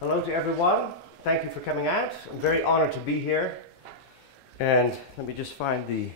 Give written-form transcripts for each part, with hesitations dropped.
Hello to everyone. Thank you for coming out. I'm very honored to be here. And let me just find the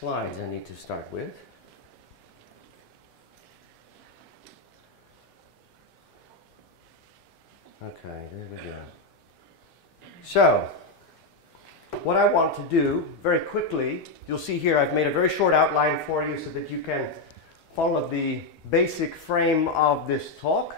slides I need to start with. Okay, there we go. So, what I want to do very quickly, you'll see here I've made a very short outline for you so that you can follow the basic frame of this talk.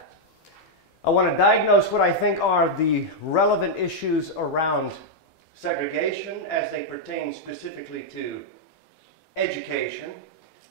I want to diagnose what I think are the relevant issues around segregation as they pertain specifically to education,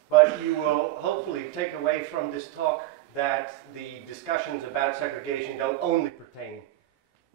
but you will hopefully take away from this talk that the discussions about segregation don't only pertain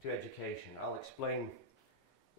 to education. I'll explain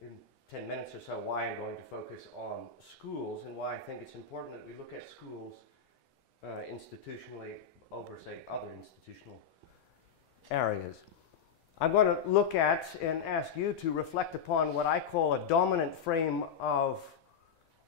in 10 minutes or so why I'm going to focus on schools and why I think it's important that we look at schools institutionally over, say, other institutional areas. I'm going to look at and ask you to reflect upon what I call a dominant frame of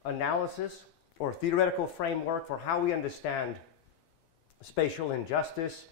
analysis or theoretical framework for how we understand spatial injustice,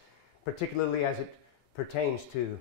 particularly as it pertains to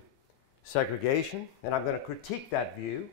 segregation. And I'm going to critique that view.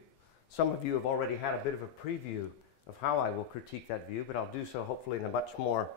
Some of you have already had a bit of a preview of how I will critique that view, but I'll do so hopefully in a much more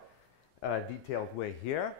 detailed way here.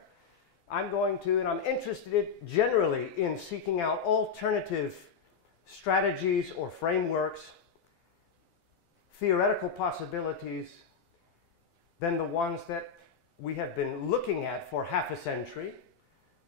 I'm going to, and I'm interested generally in seeking out alternative strategies or frameworks, theoretical possibilities, than the ones that we have been looking at for half a century,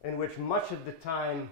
in which much of the time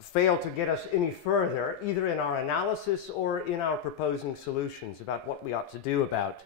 fail to get us any further, either in our analysis or in our proposing solutions about what we ought to do about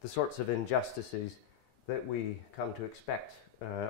the sorts of injustices that we come to expect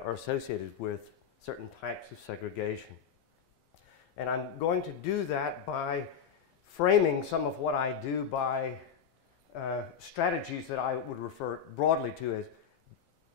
are associated with certain types of segregation. And I'm going to do that by framing some of what I do by strategies that I would refer broadly to as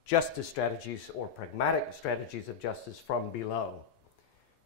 justice strategies or pragmatic strategies of justice from below.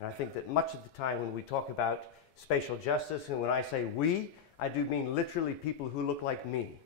And I think that much of the time when we talk about spatial justice, and when I say we, I do mean literally people who look like me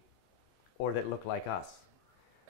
or that look like us.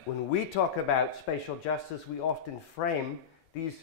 When we talk about spatial justice, we often frame these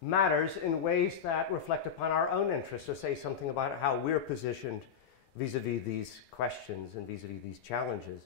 matters in ways that reflect upon our own interests or say something about how we're positioned vis-a-vis these questions and vis-a-vis these challenges.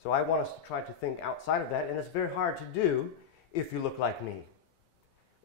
So I want us to try to think outside of that, and it's very hard to do if you look like me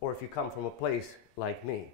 or if you come from a place like me.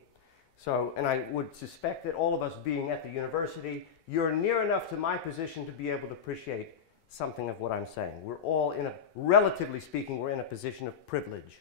So, and I would suspect that all of us being at the university, you're near enough to my position to be able to appreciate something of what I'm saying. We're all in a, relatively speaking, we're in a position of privilege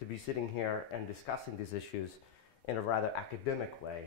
to be sitting here and discussing these issues in a rather academic way.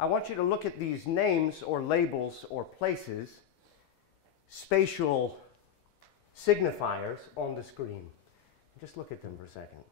I want you to look at these names or labels or places, spatial signifiers on the screen. Just look at them for a second.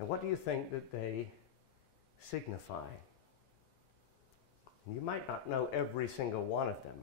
And what do you think that they signify? You might not know every single one of them.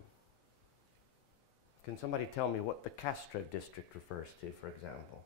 Can somebody tell me what the Castro district refers to, for example?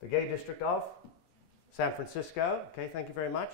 The gay district of San Francisco. Okay, thank you very much.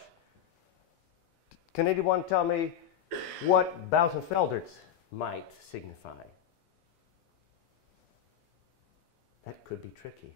Can anyone tell me what Bijsterveldt might signify? That could be tricky.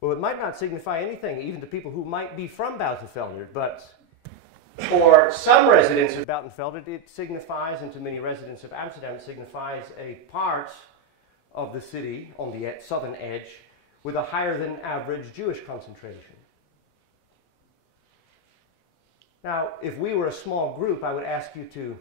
Well, it might not signify anything, even to people who might be from Bijsterveldt, but for some residents of Bijsterveldt, it signifies, and to many residents of Amsterdam, it signifies a part of the city on the southern edge with a higher than average Jewish concentration. Now, if we were a small group, I would ask you to,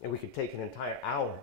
and we could take an entire hour,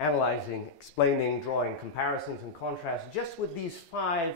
analyzing, explaining, drawing comparisons and contrasts just with these 5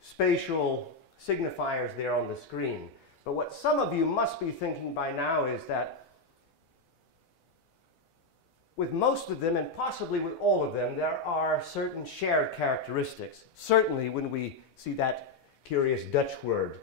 spatial signifiers there on the screen. But what some of you must be thinking by now is that with most of them, and possibly with all of them, there are certain shared characteristics. Certainly when we see that curious Dutch word,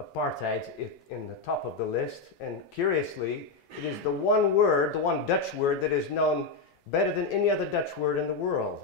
apartheid, in the top of the list. And curiously, it is the one word, the one Dutch word that is known better than any other Dutch word in the world.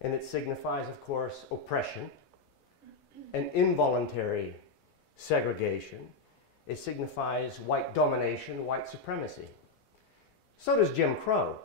And it signifies, of course, oppression and involuntary segregation. It signifies white domination, white supremacy. So does Jim Crow.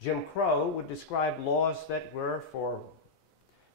Jim Crow would describe laws that were, for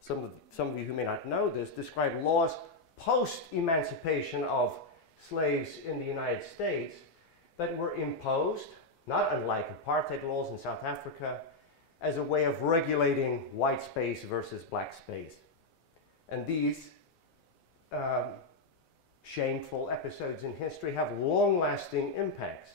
some of you who may not know this, describe laws post-emancipation of slaves in the United States that were imposed, not unlike apartheid laws in South Africa, as a way of regulating white space versus black space. And these shameful episodes in history have long-lasting impacts.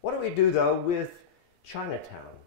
What do we do, though, with Chinatown?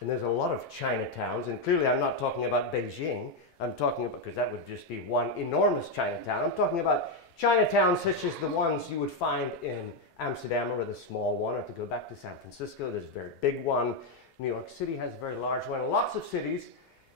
And there's a lot of Chinatowns, and clearly I'm not talking about Beijing. I'm talking about, because that would just be one enormous Chinatown. I'm talking about Chinatowns such as the ones you would find in Amsterdam, or the small one, or to go back to San Francisco, there's a very big one. New York City has a very large one. Lots of cities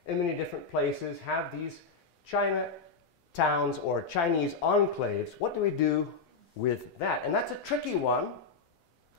in many different places have these Chinatowns or Chinese enclaves. What do we do with that? And that's a tricky one,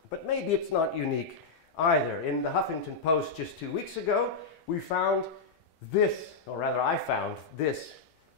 but maybe it's not unique either. In the Huffington Post just 2 weeks ago, we found this, or rather I found this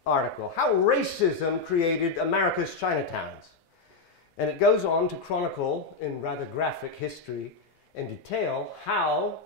article, How Racism Created America's Chinatowns. And it goes on to chronicle in rather graphic history and detail how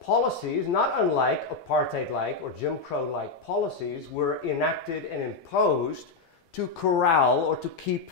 policies, not unlike apartheid-like or Jim Crow-like policies, were enacted and imposed to corral or to keep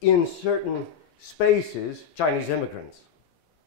in certain spaces Chinese immigrants,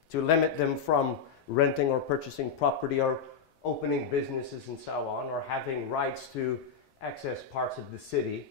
to limit them from renting or purchasing property or opening businesses and so on, or having rights to access parts of the city.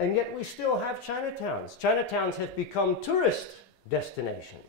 And yet we still have Chinatowns. Chinatowns have become tourist destinations.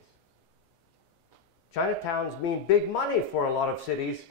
Chinatowns mean big money for a lot of cities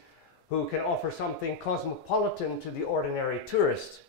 who can offer something cosmopolitan to the ordinary tourist.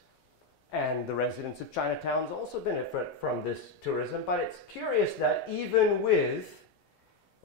And the residents of Chinatowns also benefit from this tourism. But it's curious that even with,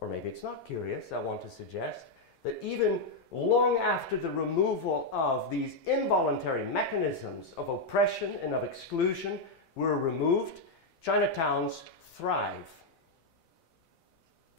or maybe it's not curious, I want to suggest, that even long after the removal of these involuntary mechanisms of oppression and of exclusion were removed, Chinatowns thrive.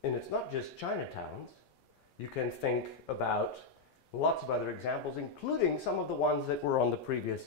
And it's not just Chinatowns. You can think about lots of other examples, including some of the ones that were on the previous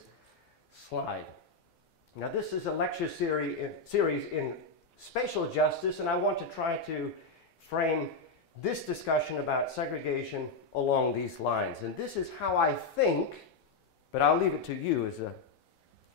slide. Now, this is a lecture series in spatial justice, and I want to try to frame this discussion about segregation along these lines. And this is how I think, but I'll leave it to you as a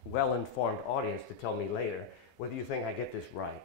well-informed audience to tell me later whether you think I get this right.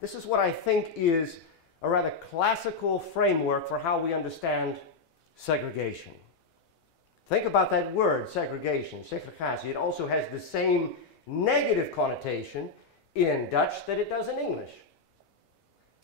This is what I think is a rather classical framework for how we understand segregation. Think about that word, segregation, segregatie. It also has the same negative connotation in Dutch that it does in English.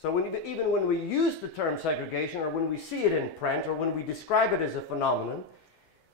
So even when we use the term segregation, or when we see it in print, or when we describe it as a phenomenon,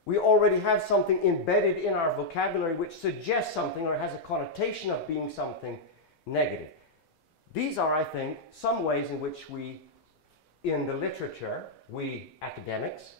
we already have something embedded in our vocabulary which suggests something or has a connotation of being something negative. These are, I think, some ways in which we, in the literature, we academics,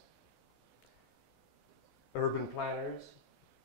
urban planners,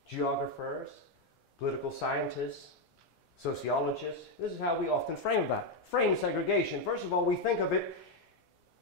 geographers, political scientists, sociologists, this is how we often frame segregation. First of all, we think of it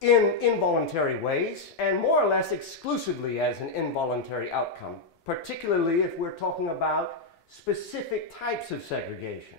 in involuntary ways, and more or less exclusively as an involuntary outcome, particularly if we're talking about specific types of segregation.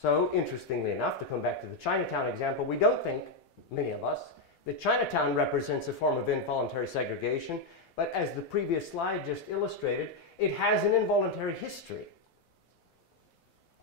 So, interestingly enough, to come back to the Chinatown example, we don't think, many of us, that Chinatown represents a form of involuntary segregation, but as the previous slide just illustrated, it has an involuntary history.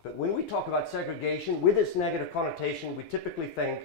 But when we talk about segregation with its negative connotation, we typically think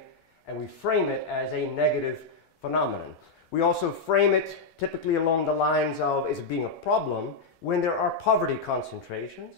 and we frame it as a negative phenomenon. We also frame it typically along the lines of as being a problem when there are poverty concentrations.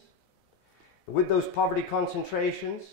With those poverty concentrations,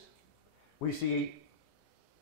we see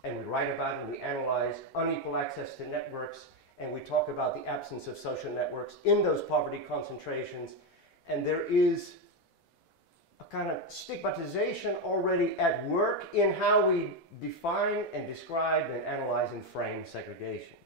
and we write about and we analyze unequal access to networks, and we talk about the absence of social networks in those poverty concentrations, and there is a kind of stigmatization already at work in how we define and describe and analyze and frame segregation.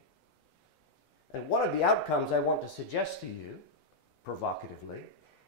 And one of the outcomes I want to suggest to you, provocatively,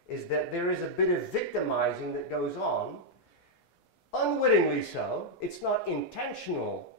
is that there is a bit of victimizing that goes on, unwittingly so. It's not intentional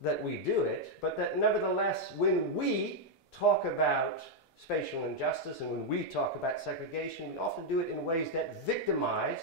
that we do it, but that nevertheless, when we talk about spatial injustice and when we talk about segregation, we often do it in ways that victimize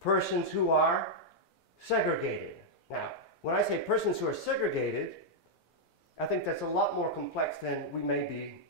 persons who are segregated. Now, when I say persons who are segregated, I think that's a lot more complex than we may be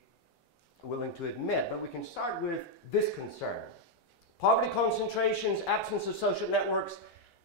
willing to admit, but we can start with this concern. Poverty concentrations, absence of social networks,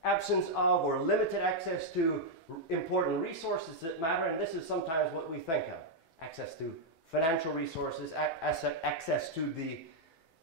absence of or limited access to important resources that matter, and this is sometimes what we think of. Access to financial resources, access to the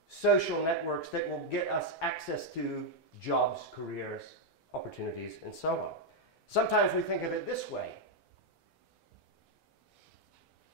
social networks that will get us access to jobs, careers, opportunities, and so on. Sometimes we think of it this way.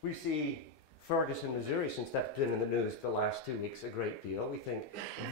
We see Ferguson, Missouri, since that's been in the news the last 2 weeks a great deal. We think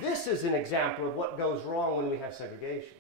this is an example of what goes wrong when we have segregation.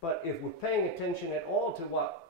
But if we're paying attention at all to what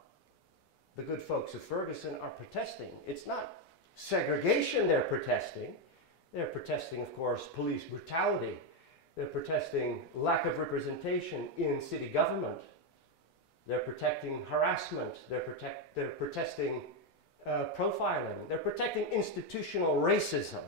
the good folks of Ferguson are protesting, it's not segregation they're protesting. They're protesting, of course, police brutality. They're protesting lack of representation in city government. They're protecting harassment. They're protesting profiling. They're protecting institutional racism.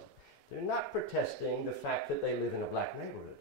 They're not protesting the fact that they live in a black neighborhood.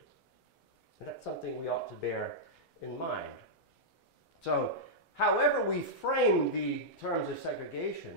And that's something we ought to bear in mind. So, however we frame the terms of segregation,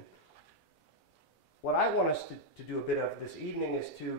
what I want us to do a bit of this evening is to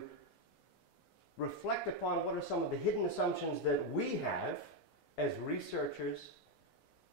reflect upon what are some of the hidden assumptions that we have as researchers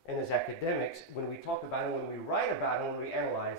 and as academics when we talk about it, when we write about it, when we analyze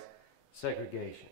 segregation.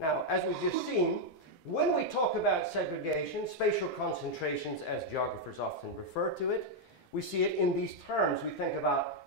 Now, as we've just seen, when we talk about segregation, spatial concentrations, as geographers often refer to it, we see it in these terms. We think about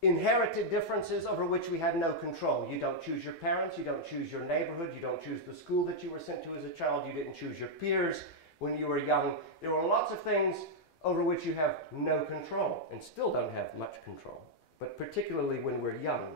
inherited differences over which we have no control. You don't choose your parents, you don't choose your neighborhood, you don't choose the school that you were sent to as a child, you didn't choose your peers when you were young. There were lots of things over which you have no control, and still don't have much control, but particularly when we're young.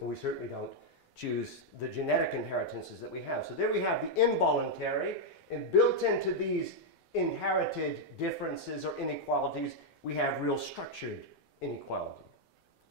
And we certainly don't choose the genetic inheritances that we have. So there we have the involuntary, and built into these inherited differences or inequalities, we have real structured inequality.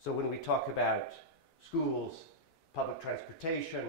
So when we talk about schools, public transportation,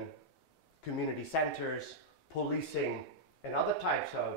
community centers, policing, and other types of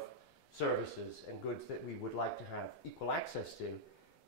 services and goods that we would like to have equal access to,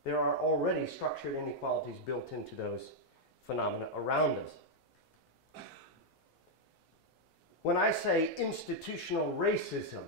there are already structured inequalities built into those phenomena around us. When I say institutional racism,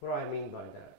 what do I mean by that?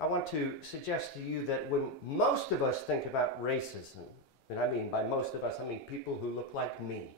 I want to suggest to you that when most of us think about racism, and I mean by most of us, I mean people who look like me.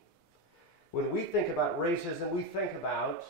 When we think about racism, we think about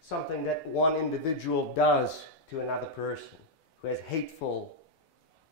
something that one individual does to another person who has hateful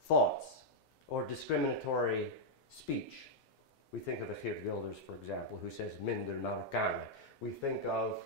thoughts or discriminatory speech. We think of the Geert Wilders, for example, who says minder Marokkanen. We think of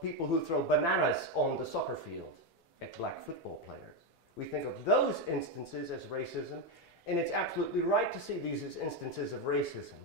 people who throw bananas on the soccer field at black football players. We think of those instances as racism, and it's absolutely right to see these as instances of racism.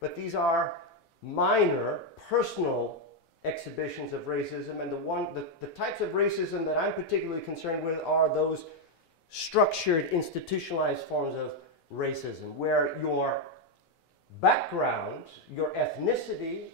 But these are minor, personal exhibitions of racism, and the types of racism that I'm particularly concerned with are those structured, institutionalized forms of racism, where your background, your ethnicity,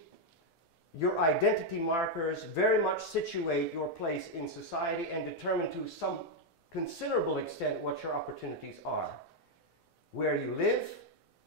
your identity markers very much situate your place in society and determine to some considerable extent what your opportunities are. Where you live,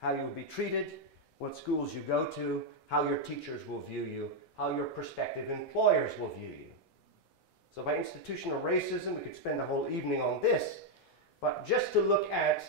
how you will be treated, what schools you go to, how your teachers will view you, how your prospective employers will view you. So by institutional racism, we could spend a whole evening on this, but just to look at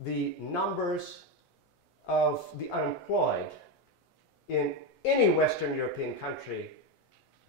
the numbers of the unemployed in any Western European country,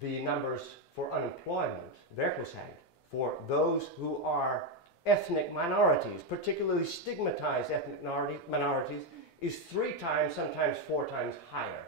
the numbers for unemployment, werkloosheid, for those who are ethnic minorities, particularly stigmatized ethnic minorities, is 3 times, sometimes 4 times higher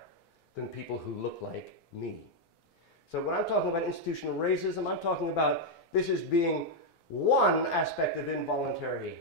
than people who look like me. So when I'm talking about institutional racism, I'm talking about this as being one aspect of involuntary,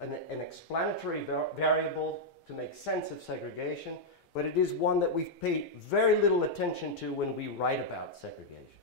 an explanatory variable to make sense of segregation, but it is one that we pay very little attention to when we write about segregation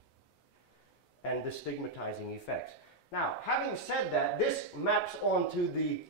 and the stigmatizing effects. Now, having said that, this maps onto the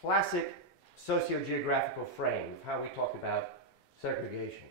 classic sociogeographical frame of how we talk about segregation.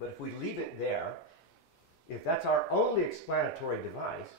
But if we leave it there, if that's our only explanatory device,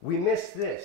we miss this.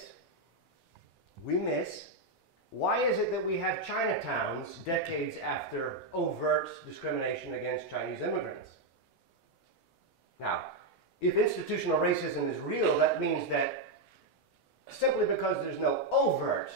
we miss, why is it that we have Chinatowns decades after overt discrimination against Chinese immigrants? Now, if institutional racism is real, that means that simply because there's no overt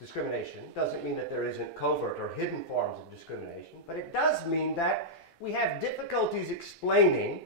discrimination doesn't mean that there isn't covert or hidden forms of discrimination, but it does mean that we have difficulties explaining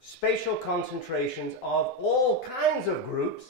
spatial concentrations of all kinds of groups,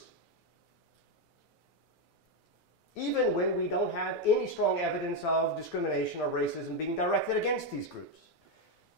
even when we don't have any strong evidence of discrimination or racism being directed against these groups.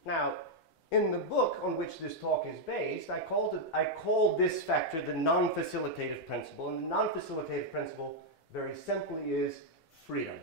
Now, in the book on which this talk is based, I called this factor the non-facilitative principle, and the non-facilitative principle very simply is freedom.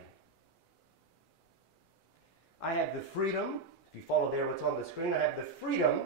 I have the freedom, if you follow there what's on the screen, I have the freedom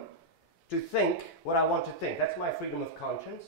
to think what I want to think. That's my freedom of conscience.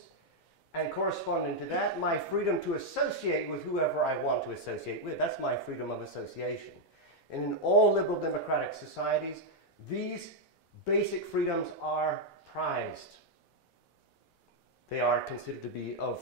And corresponding to that, my freedom to associate with whoever I want to associate with. That's my freedom of association. And in all liberal democratic societies, these basic freedoms are prized. They are considered to be of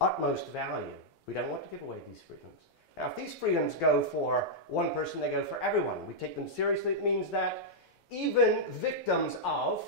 utmost value. We don't want to give away these freedoms. Now, if these freedoms go for one person, they go for everyone. We take them seriously. It means that even victims of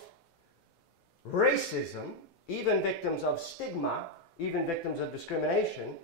racism, even victims of stigma, even victims of discrimination,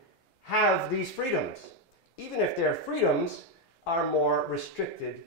have these freedoms, even if their freedoms are more restricted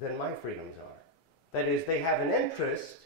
than my freedoms are. That is, they have an interest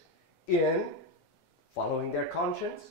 in following their conscience,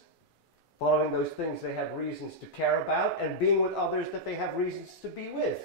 following those things they have reasons to care about, and being with others that they have reasons to be with,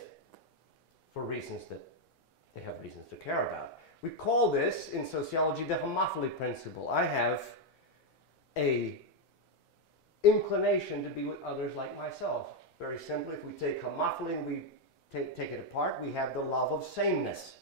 for reasons that they have reasons to care about. We call this, in sociology, the homophily principle. I have an inclination to be with others like myself. Very simply, if we take homophily and we take it apart, we have the love of sameness.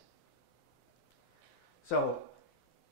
So,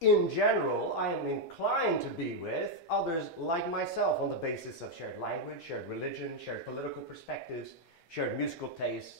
in general, I am inclined to be with others like myself on the basis of shared language, shared religion, shared political perspectives, shared musical tastes,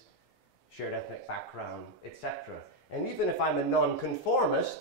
shared ethnic background, etc. And even if I'm a nonconformist,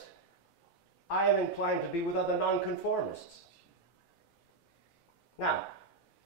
I am inclined to be with other nonconformists. Now,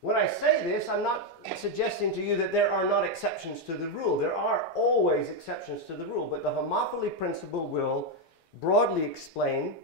when I say this, I'm not suggesting to you that there are not exceptions to the rule. There are always exceptions to the rule, but the homophily principle will broadly explain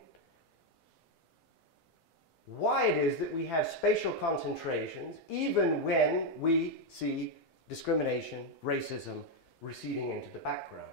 why it is that we have spatial concentrations even when we see discrimination, racism receding into the background.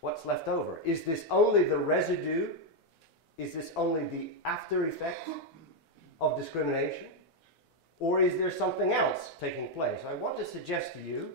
What's left over? Is this only the residue? Is this only the after effect of discrimination? Or is there something else taking place? I want to suggest to you,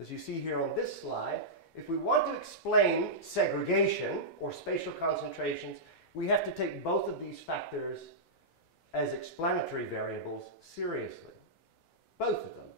as you see here on this slide, if we want to explain segregation or spatial concentrations, we have to take both of these factors as explanatory variables seriously. Both of them.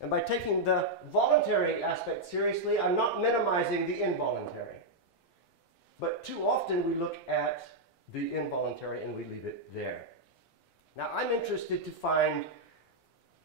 And by taking the voluntary aspect seriously, I'm not minimizing the involuntary. But too often we look at the involuntary and we leave it there. Now, I'm interested to find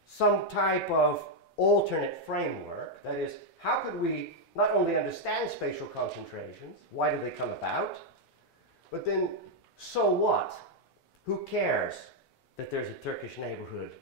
some type of alternate framework. That is, how could we not only understand spatial concentrations, why do they come about, but then, so what? Who cares that there's a Turkish neighborhood,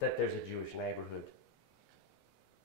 that there's a Jewish neighborhood,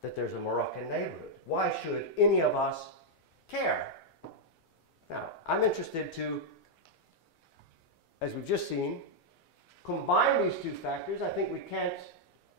that there's a Moroccan neighborhood? Why should any of us care? Now, I'm interested to, as we've just seen, combine these two factors. I think we can't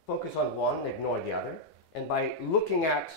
focus on one and ignore the other. And by looking at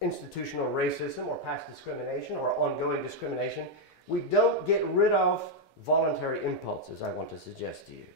institutional racism or past discrimination or ongoing discrimination, we don't get rid of voluntary impulses, I want to suggest to you.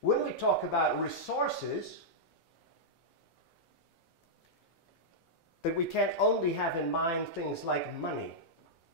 When we talk about resources, that we can't only have in mind things like money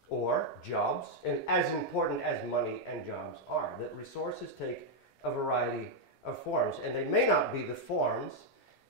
or jobs, and as important as money and jobs are, that resources take a variety of forms, and they may not be the forms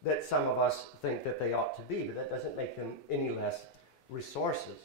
that some of us think that they ought to be, but that doesn't make them any less resources.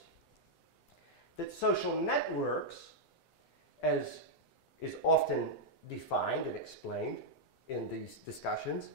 That social networks, as is often defined and explained in these discussions,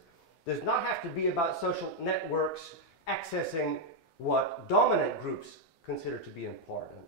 does not have to be about social networks accessing what dominant groups consider to be important.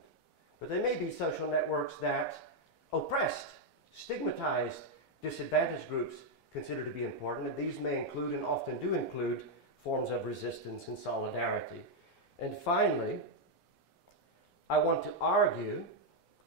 But they may be social networks that oppressed, stigmatized, disadvantaged groups consider to be important, and these may include and often do include forms of resistance and solidarity. And finally, I want to argue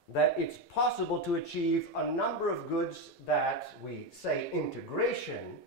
that it's possible to achieve a number of goods that we say integration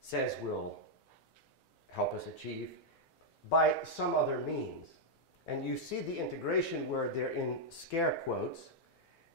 says will help us achieve by some other means. And you see the integration where they're in scare quotes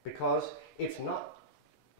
because it's not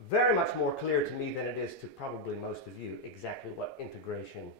very much more clear to me than it is to probably most of you exactly what integration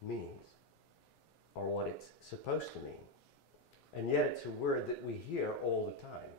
means or what it's supposed to mean. And yet it's a word that we hear all the time.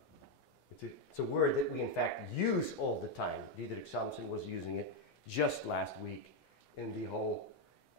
It's a word that we in fact use all the time. Diederik Samson was using it just last week in the whole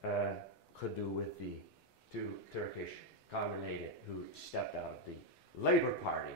to-do with the two Turkish Kamerleden who stepped out of the Labour Party.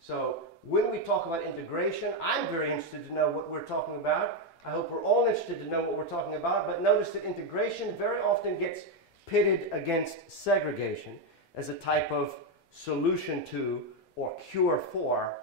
So when we talk about integration, I'm very interested to know what we're talking about. I hope we're all interested to know what we're talking about, but notice that integration very often gets pitted against segregation as a type of solution to or cure for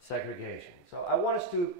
segregation. So I want us to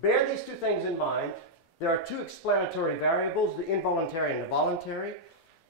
bear these two things in mind. There are two explanatory variables, the involuntary and the voluntary,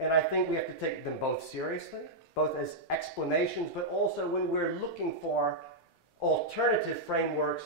and I think we have to take them both seriously, both as explanations, but also when we're looking for alternative frameworks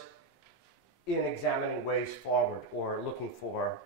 in examining ways forward or looking for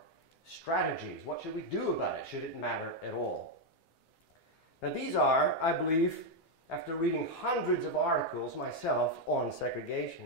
strategies. What should we do about it? Should it matter at all? Now these are, I believe, after reading hundreds of articles myself on segregation,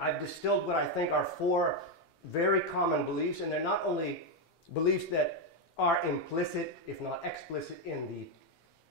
I've distilled what I think are four very common beliefs, and they're not only beliefs that are implicit, if not explicit, in the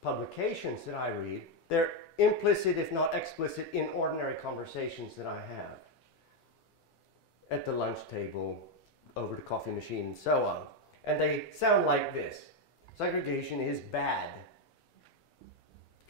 publications that I read, they're implicit, if not explicit, in ordinary conversations that I have at the lunch table, over the coffee machine, and so on. And they sound like this. Segregation is bad.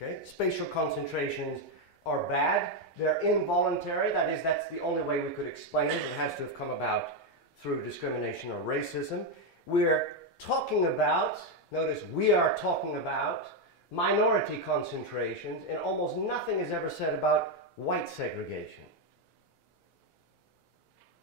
Okay? Spatial concentrations are bad. They're involuntary. That is, that's the only way we could explain it. It has to have come about through discrimination or racism. We're talking about, notice we are talking about minority concentrations, and almost nothing is ever said about white segregation.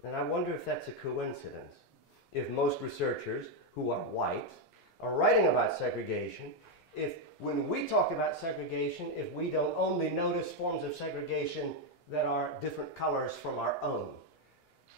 And I wonder if that's a coincidence. If most researchers who are white are writing about segregation, if when we talk about segregation, if we don't only notice forms of segregation that are different colors from our own,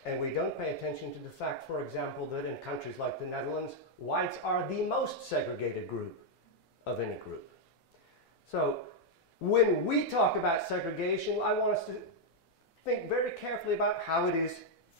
and we don't pay attention to the fact, for example, that in countries like the Netherlands, whites are the most segregated group of any group. So when we talk about segregation, I want us to think very carefully about how it is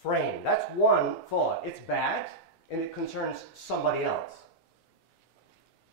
framed. That's one thought. It's bad, and it concerns somebody else.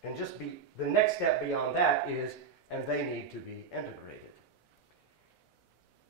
And just the next step beyond that is, and they need to be integrated.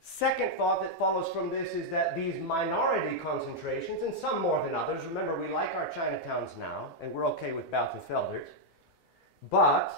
Second thought that follows from this is that these minority concentrations, and some more than others, remember we like our Chinatowns now, and we're okay with Bijsterveldt, but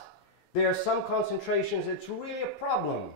there are some concentrations it's really a problem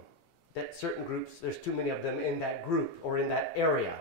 that certain groups, there's too many of them in that group or in that area,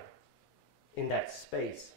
in that space.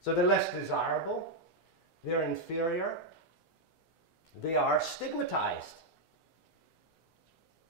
So they're less desirable, they're inferior, they are stigmatized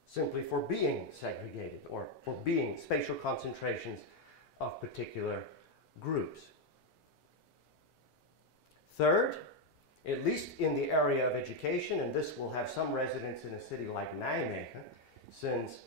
simply for being segregated or for being spatial concentrations of particular groups. Third, at least in the area of education, and this will have some resonance in a city like Nijmegen, since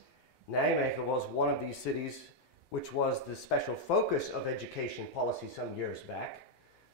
Nijmegen was one of these cities which was the special focus of education policy some years back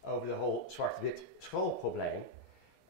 over the whole zwart-wit schoolprobleem,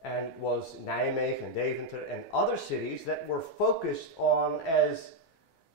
and was Nijmegen, Deventer, and other cities that were focused on as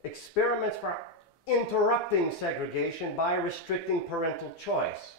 experiments for interrupting segregation by restricting parental choice.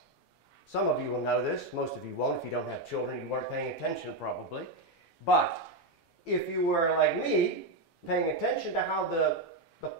Some of you will know this, most of you won't. If you don't have children, you weren't paying attention probably. But if you were like me, paying attention to how the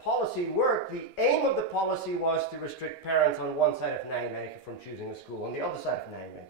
policy worked, the aim of the policy was to restrict parents on one side of Nijmegen from choosing a school on the other side of Nijmegen,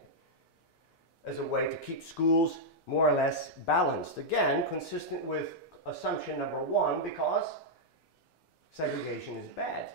as a way to keep schools more or less balanced. Again, consistent with assumption number one, because segregation is bad.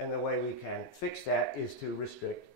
And the way we can fix that is to restrict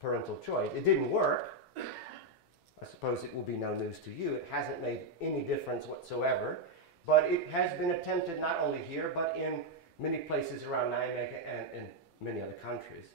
parental choice. It didn't work. I suppose it will be no news to you. It hasn't made any difference whatsoever. But it has been attempted not only here, but in many places around Nijmegen and many other countries.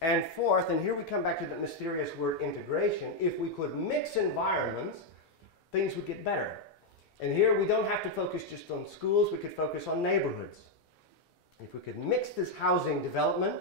And fourth, and here we come back to the mysterious word integration, if we could mix environments, things would get better. And here we don't have to focus just on schools, we could focus on neighborhoods. If we could mix this housing development,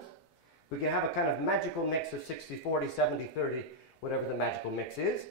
we can have a kind of magical mix of 60-40, 70-30, whatever the magical mix is,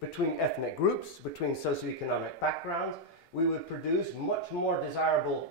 between ethnic groups, between socioeconomic backgrounds, we would produce much more desirable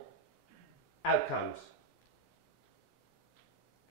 outcomes.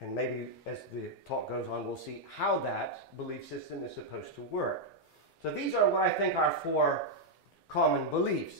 And maybe as the talk goes on, we'll see how that belief system is supposed to work. So these are what I think are 4 common beliefs.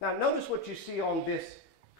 Now notice what you see on this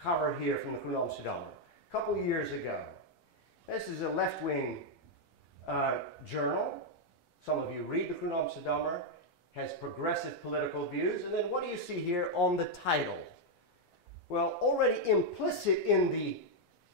cover here from the Groene Amsterdammer. A couple of years ago. This is a left-wing journal. Some of you read the Groene Amsterdammer. Has progressive political views. And then what do you see here on the title? Well, already implicit in the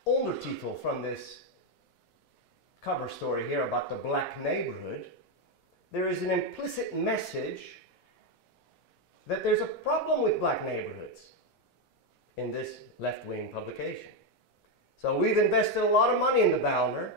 ondertitel from this cover story here about the black neighborhood, there is an implicit message that there's a problem with black neighborhoods in this left-wing publication. So we've invested a lot of money in the Bijlmer.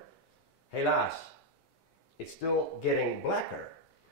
Helaas, it's still getting blacker.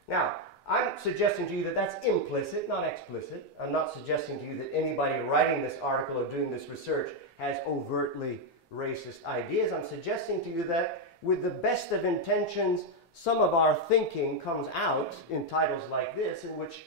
Now, I'm suggesting to you that that's implicit, not explicit. I'm not suggesting to you that anybody writing this article or doing this research has overtly racist ideas. I'm suggesting to you that with the best of intentions, some of our thinking comes out in titles like this, in which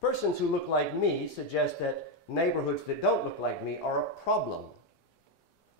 persons who look like me suggest that neighborhoods that don't look like me are a problem.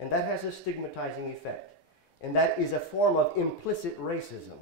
And that has a stigmatizing effect. And that is a form of implicit racism.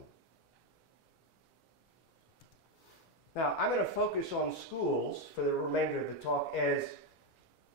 Now, I'm going to focus on schools for the remainder of the talk as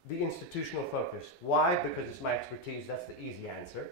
the institutional focus. Why? Because it's my expertise. That's the easy answer.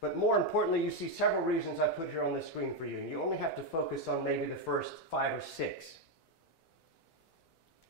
But more importantly, you see several reasons I put here on the screen for you. And you only have to focus on maybe the first 5 or 6.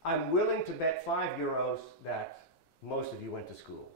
I'm willing to bet €5 that most of you went to school.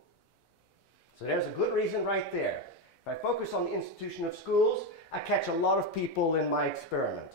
So there's a good reason right there. If I focus on the institution of schools, I catch a lot of people in my experiment.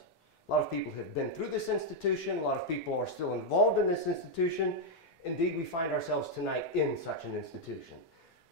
A lot of people have been through this institution. A lot of people are still involved in this institution. Indeed, we find ourselves tonight in such an institution.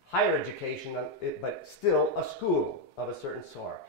Higher education, but still a school of a certain sort.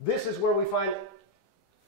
This is where we find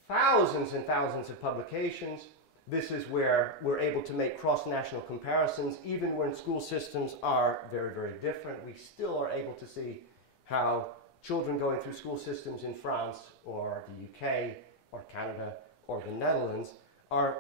thousands and thousands of publications. This is where we're able to make cross-national comparisons. Even when school systems are very, very different, we still are able to see how children going through school systems in France or the UK or Canada or the Netherlands are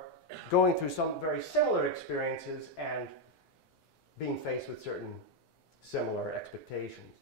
going through some very similar experiences and being faced with certain similar expectations.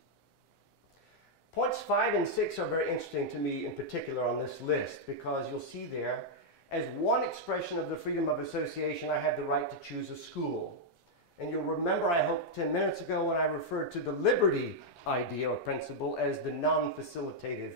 Points 5 and 6 are very interesting to me in particular on this list, because you'll see there, as one expression of the freedom of association, I have the right to choose a school. And you'll remember, I hope, 10 minutes ago when I referred to the liberty idea or principle as the non-facilitative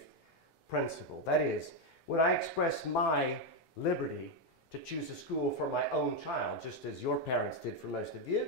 principle. That is, when I express my liberty to choose a school for my own child, just as your parents did for most of you,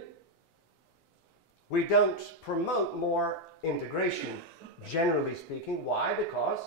we don't promote more integration, generally speaking. Why? Because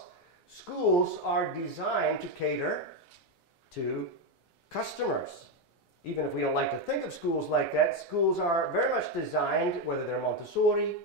schools are designed to cater to customers. Even if we don't like to think of schools like that, schools are very much designed, whether they're Montessori,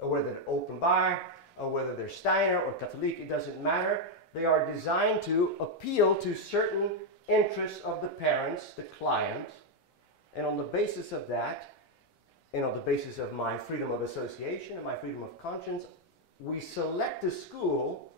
or whether they're open bar, or whether they're Steiner or Catholic, it doesn't matter. They are designed to appeal to certain interests of the parents, the client, and on the basis of that, and on the basis of my freedom of association and my freedom of conscience, we select a school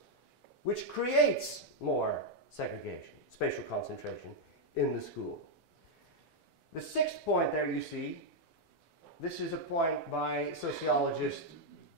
which creates more segregation, spatial concentration in the school. The 6th point there you see, this is a point by sociologist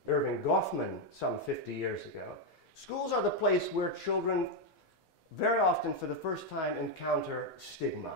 Irving Goffman some 50 years ago. Schools are the place where children very often for the first time encounter stigma.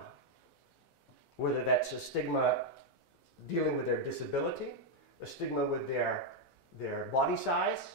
Whether that's a stigma dealing with their disability, a stigma with their body size,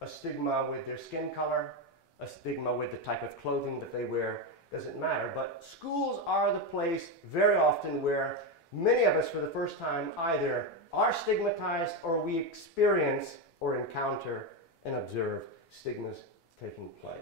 a stigma with their skin color, a stigma with the type of clothing that they wear, doesn't matter. But schools are the place very often where many of us for the first time either are stigmatized or we experience or encounter and observe stigmas taking place.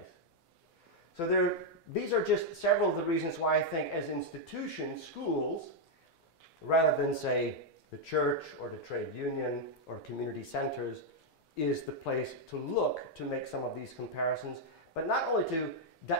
So these are just several of the reasons why I think as institutions, schools, rather than say the church or the trade union or community centers is the place to look to make some of these comparisons, but not only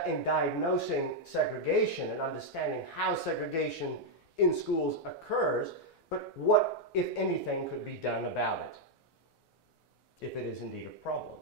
in diagnosing segregation and understanding how segregation in schools occurs, but what, if anything, could be done about it, if it is indeed a problem.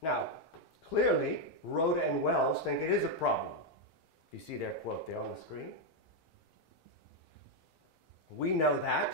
Now, clearly, Roda and Wells think it is a problem. You see their quote there on the screen. We know that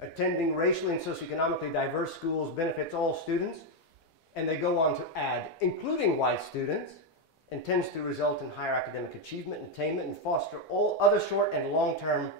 attending racially and socioeconomically diverse schools benefits all students, and they go on to add, including white students, and tends to result in higher academic achievement, attainment, and foster all other short and long-term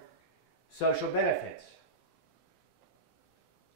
social benefits.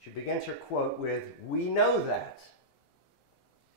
She begins her quote with, "We know that."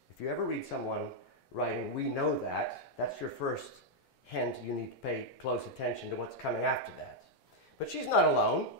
If you ever read someone writing, "We know that," that's your first hint you need to pay close attention to what's coming after that. But she's not alone.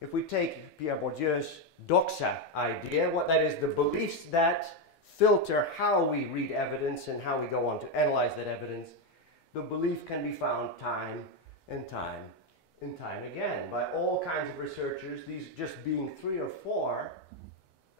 If we take Pierre Bourdieu's doxa idea, what that is, the beliefs that filter how we read evidence and how we go on to analyze that evidence, the belief can be found time and time and time again by all kinds of researchers, these just being 3 or 4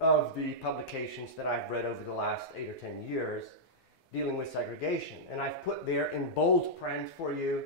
of the publications that I've read over the last 8 or 10 years dealing with segregation. And I've put there in bold print for you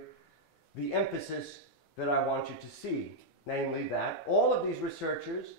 the emphasis that I want you to see, namely that all of these researchers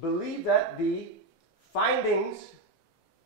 believe that the findings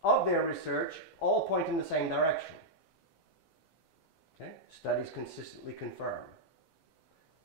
of their research all point in the same direction. Okay? Studies consistently confirm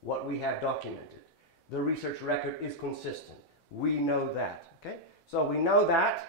what we have documented. The research record is consistent. We know that. Okay? So we know that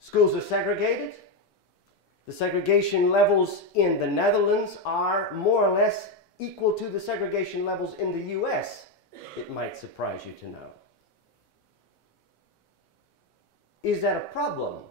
schools are segregated. The segregation levels in the Netherlands are more or less equal to the segregation levels in the US. It might surprise you to know. Is that a problem?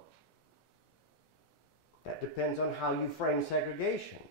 That depends on how you frame segregation.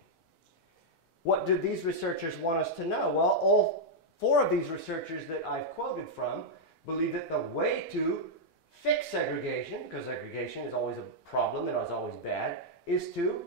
What do these researchers want us to know? Well, all 4 of these researchers that I've quoted from believe that the way to fix segregation, because segregation is always a problem and is always bad, is to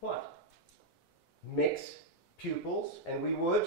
what? Mix pupils, and we would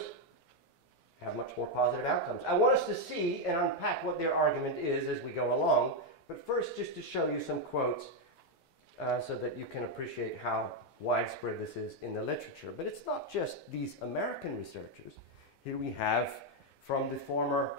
have much more positive outcomes. I want us to see and unpack what their argument is as we go along, but first just to show you some quotes so that you can appreciate how widespread this is in the literature. But it's not just these American researchers. Here we have from the former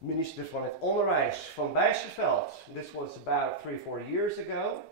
Minister van het Onderwijs van Bijsterveldt. This was about 3 or 4 years ago,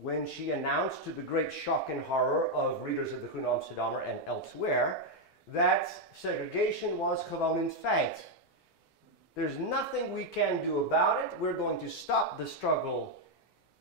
when she announced, to the great shock and horror of readers of the Groene Amsterdammer and elsewhere, that segregation was gewoon een feit. There's nothing we can do about it. We're going to stop the struggle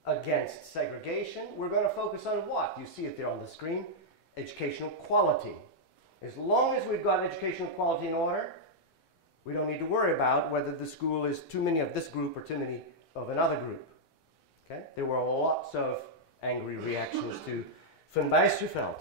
against segregation. We're going to focus on what? You see it there on the screen. Educational quality. As long as we've got educational quality in order, we don't need to worry about whether the school is too many of this group or too many of another group. Okay? There were lots of angry reactions to Van Bijsterveldt.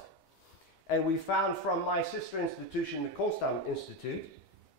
And we found from my sister institution, the Constam Institute,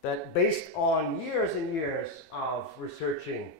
that based on years and years of researching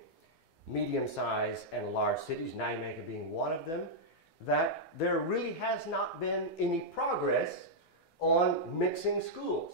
medium-sized and large cities, Nijmegen being one of them, that there really has not been any progress on mixing schools.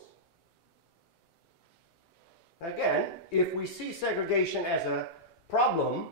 Again, if we see segregation as a problem,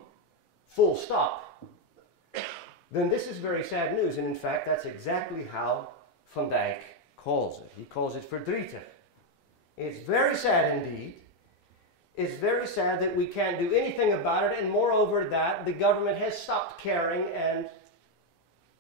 full stop, then this is very sad news. And in fact, that's exactly how Van Dijk calls it. He calls it verdrietig. It's very sad indeed. It's very sad that we can't do anything about it, and moreover that the government has stopped caring, and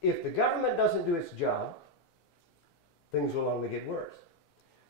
if the government doesn't do its job, things will only get worse.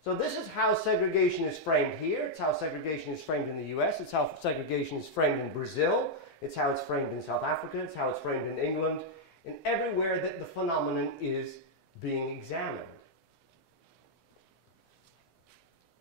So this is how segregation is framed here. It's how segregation is framed in the US. It's how segregation is framed in Brazil. It's how it's framed in South Africa. It's how it's framed in England, and everywhere that the phenomenon is being examined.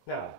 Now,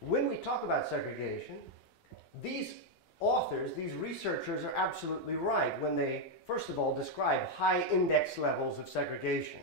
when we talk about segregation, these authors, these researchers are absolutely right when they, first of all, describe high index levels of segregation.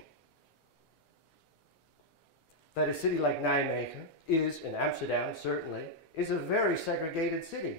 That a city like Nijmegen is, in Amsterdam certainly, is a very segregated city.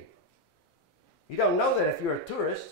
You don't know that if you're a tourist.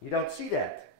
You don't see that.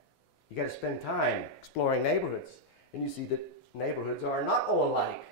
You got to spend time exploring neighborhoods, and you see that neighborhoods are not all alike.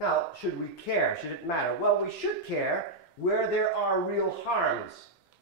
Now, should we care? Should it matter? Well, we should care where there are real harms,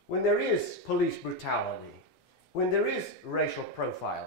when there is police brutality, when there is racial profiling,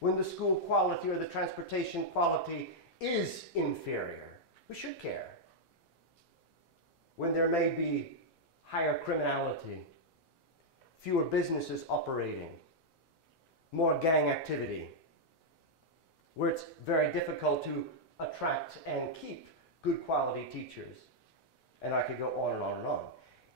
when the school quality or the transportation quality is inferior. We should care. When there may be higher criminality, fewer businesses operating, more gang activity, where it's very difficult to attract and keep good quality teachers. And I could go on and on and on.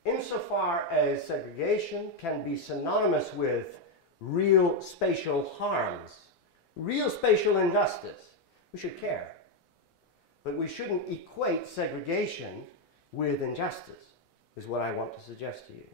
Insofar as segregation can be synonymous with real spatial harms, real spatial injustice, we should care. But we shouldn't equate segregation with injustice, is what I want to suggest to you.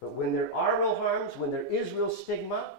But when there are real harms, when there is real stigma,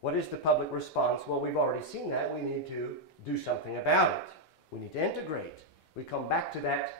what is the public response? Well, we've already seen that. We need to do something about it. We need to integrate. We come back to that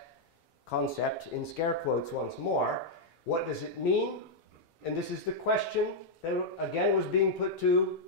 concept in scare quotes once more. What does it mean? And this is the question that, again, was being put to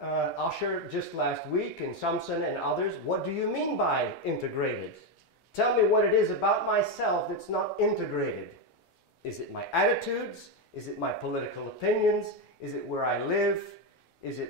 Usher just last week, and Samson and others. What do you mean by integrated? Tell me what it is about myself that's not integrated. Is it my attitudes? Is it my political opinions? Is it where I live?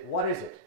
What is it?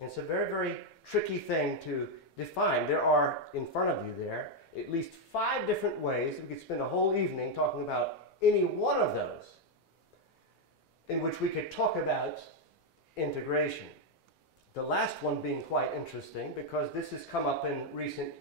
And it's a very, very tricky thing to define. There are, in front of you there, at least 5 different ways. We could spend a whole evening talking about any one of those in which we could talk about integration. The last one being quite interesting because this has come up in recent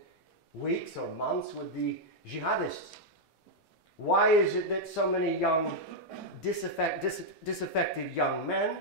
weeks or months with the jihadists. Why is it that so many young, disaffected young men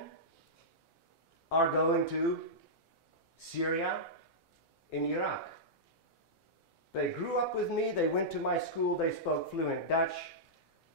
are going to Syria and Iraq? They grew up with me, they went to my school, they spoke fluent Dutch,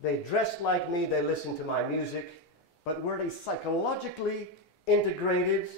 they dressed like me, they listened to my music, but were they psychologically integrated?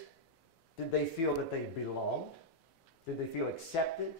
Did they feel that they belonged? Did they feel accepted?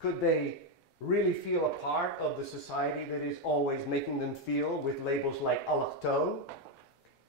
Could they really feel a part of the society that is always making them feel, with labels like allochtone,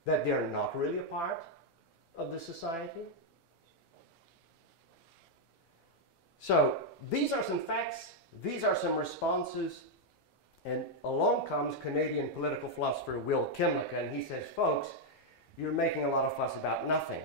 that they're not really a part of the society? So these are some facts, these are some responses, and along comes Canadian political philosopher Will Kymlicka, and he says, folks, you're making a lot of fuss about nothing.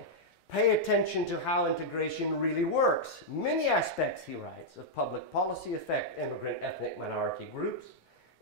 Pay attention to how integration really works. Many aspects, he writes, of public policy affect immigrant ethnic minority groups,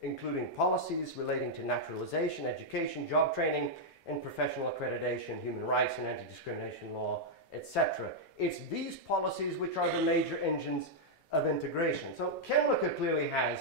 including policies relating to naturalization, education, job training, and professional accreditation, human rights and anti-discrimination law, etc. It's these policies which are the major engines of integration. So Kymlicka clearly has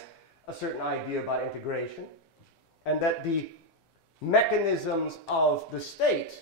a certain idea about integration, and that the mechanisms of the state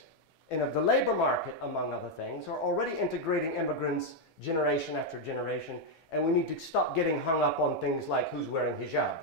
and of the labor market, among other things, are already integrating immigrants generation after generation, and we need to stop getting hung up on things like who's wearing hijab.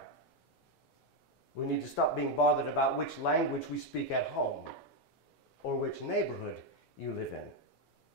We need to stop being bothered about which language we speak at home or which neighborhood you live in,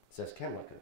says Kymlicka.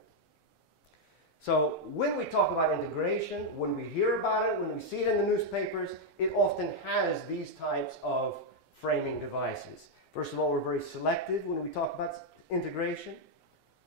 So when we talk about integration, when we hear about it, when we see it in the newspapers, it often has these types of framing devices. First of all, we're very selective when we talk about integration.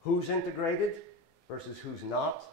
Who's integrated versus who's not.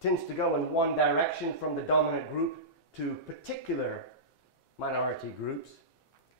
Tends to go in one direction from the dominant group to particular minority groups.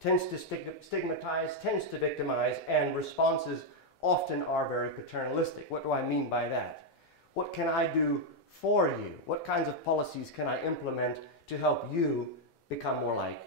Tends to stigmatize, tends to victimize, and responses often are very paternalistic. What do I mean by that? What can I do for you? What kinds of policies can I implement to help you become more like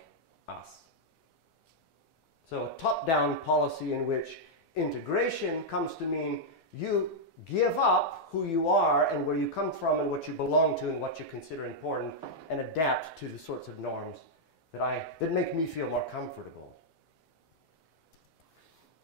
us? So a top-down policy in which integration comes to mean you give up who you are and where you come from and what you belong to and what you consider important, and adapt to the sorts of norms that make me feel more comfortable.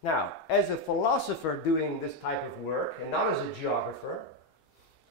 Now, as a philosopher doing this type of work, and not as a geographer,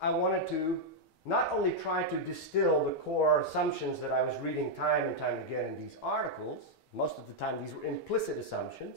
I wanted to not only try to distill the core assumptions that I was reading time and time again in these articles. Most of the time these were implicit assumptions,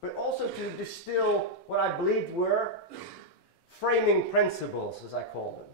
but also to distill what I believed were framing principles, as I call them.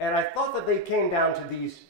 And I thought that they came down to these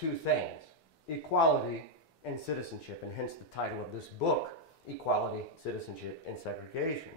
2 things, equality and citizenship, and hence the title of this book, Equality, Citizenship, and Segregation.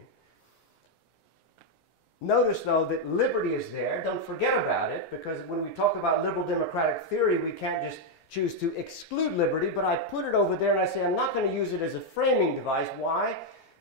Notice, though, that liberty is there. Don't forget about it, because when we talk about liberal democratic theory, we can't just choose to exclude liberty, but I put it over there and I say I'm not going to use it as a framing device. Why?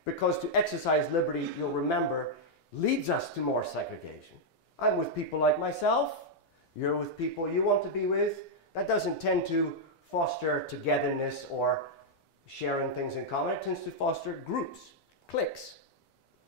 Because to exercise liberty, you'll remember, leads us to more segregation. I'm with people like myself. You're with people you want to be with. That doesn't tend to foster togetherness or sharing things in common. It tends to foster groups, cliques,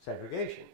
segregation.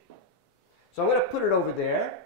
So I'm going to put it over there,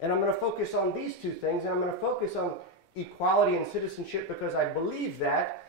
and I'm going to focus on these two things, and I'm going to focus on equality and citizenship because I believe that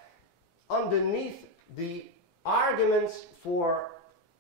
underneath the arguments for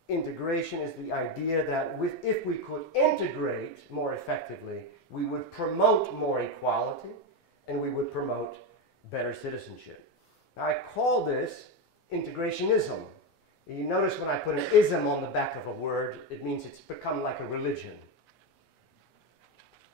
integration is the idea that if we could integrate more effectively, we would promote more equality and we would promote better citizenship. Now, I call this integrationism. You notice when I put an ism on the back of a word, it means it's become like a religion.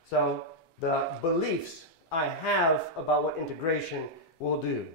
So the beliefs I have about what integration will do.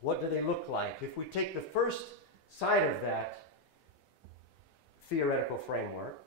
What do they look like? If we take the first side of that theoretical framework,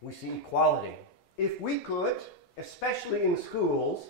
we see equality. If we could, especially in schools,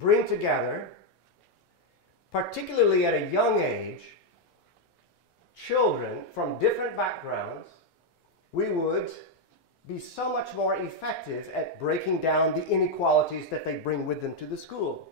bring together, particularly at a young age, children from different backgrounds, we would be so much more effective at breaking down the inequalities that they bring with them to the school.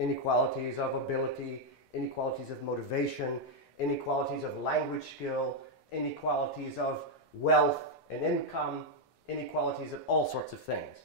Inequalities of ability, inequalities of motivation, inequalities of language skill, inequalities of wealth and income, inequalities of all sorts of things.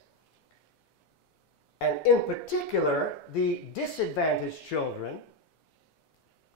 And in particular, the disadvantaged children,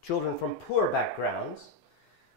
children from poor backgrounds,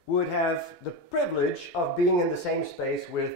would have the privilege of being in the same space with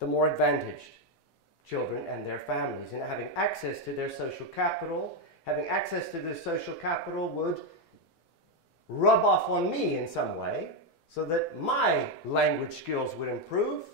the more advantaged children and their families, and having access to their social capital. Having access to this social capital would rub off on me in some way, so that my language skills would improve,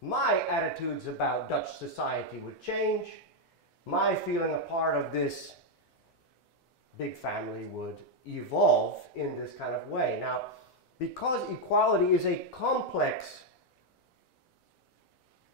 my attitudes about Dutch society would change, my feeling a part of this big family would evolve in this kind of way. Now, because equality is a complex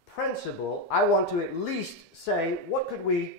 principle, I want to at least say, what could we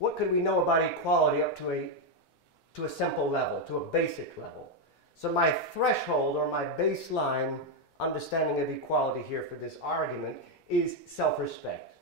know about equality up to a simple level, to a basic level? So my threshold or my baseline understanding of equality here for this argument is self-respect.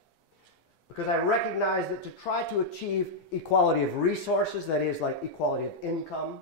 Because I recognize that to try to achieve equality of resources, that is like equality of income,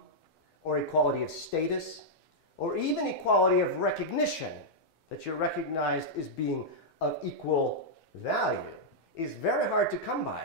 or equality of status, or even equality of recognition, that you're recognized as being of equal value, is very hard to come by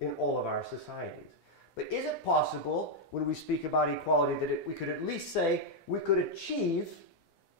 in all of our societies. But is it possible, when we speak about equality, that we could at least say we could achieve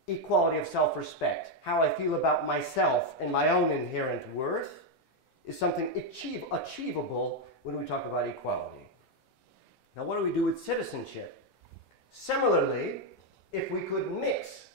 equality of self-respect? How I feel about myself and my own inherent worth is something achievable when we talk about equality. Now, what do we do with citizenship? Similarly, if we could mix,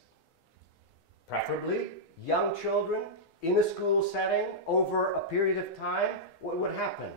preferably, young children in a school setting over a period of time, what would happen?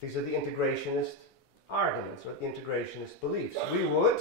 These are the integrationist arguments, or the integrationist beliefs. We would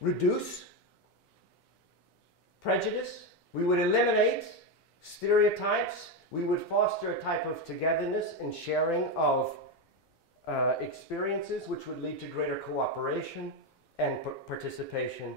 reduce prejudice, we would eliminate stereotypes, we would foster a type of togetherness and sharing of experiences, which would lead to greater cooperation and participation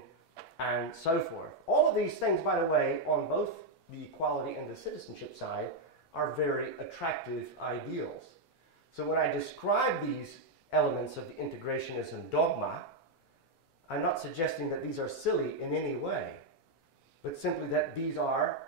and so forth. All of these things, by the way, on both the equality and the citizenship side, are very attractive ideals. So when I describe these elements of the integrationism dogma, I'm not suggesting that these are silly in any way, but simply that these are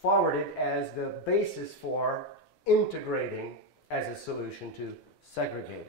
forwarded as the basis for integrating as a solution to segregating.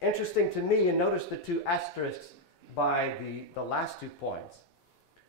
Interesting to me, and notice the two asterisks by the last 2 points.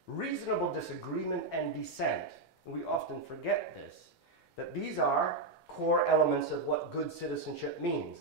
Reasonable disagreement and dissent. We often forget this, that these are core elements of what good citizenship means.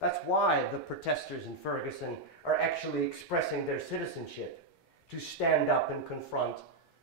That's why the protesters in Ferguson are actually expressing their citizenship, to stand up and confront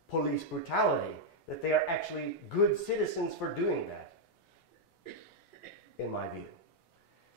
police brutality, that they are actually good citizens for doing that, in my view.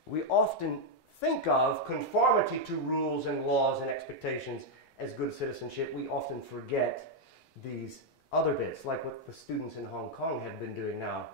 We often think of conformity to rules and laws and expectations as good citizenship. We often forget these other bits, like what the students in Hong Kong have been doing now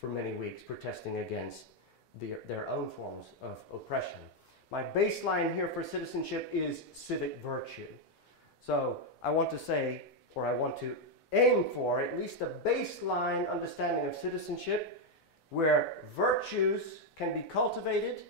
for many weeks, protesting against their own forms of oppression. My baseline here for citizenship is civic virtue. So I want to say, or I want to aim for at least a baseline understanding of citizenship where virtues can be cultivated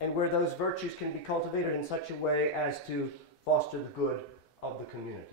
and where those virtues can be cultivated in such a way as to foster the good of the community.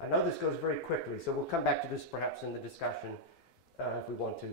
I know this goes very quickly, so we'll come back to this perhaps in the discussion if we want to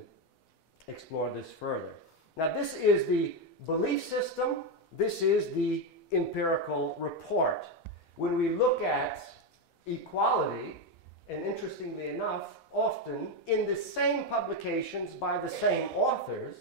explore this further. Now, this is the belief system. This is the empirical report. When we look at equality, and interestingly enough, often in the same publications by the same authors,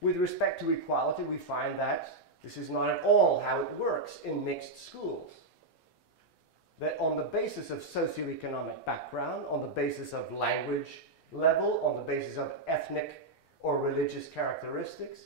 with respect to equality, we find that this is not at all how it works in mixed schools. That on the basis of socioeconomic background, on the basis of language level, on the basis of ethnic or religious characteristics,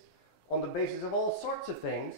on the basis of all sorts of things,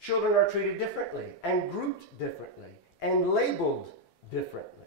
children are treated differently and grouped differently and labeled differently,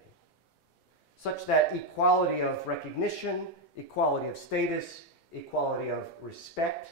such that equality of recognition, equality of status, equality of respect,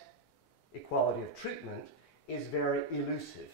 equality of treatment is very elusive.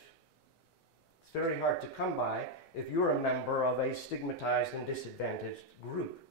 It's very hard to come by if you're a member of a stigmatized and disadvantaged group.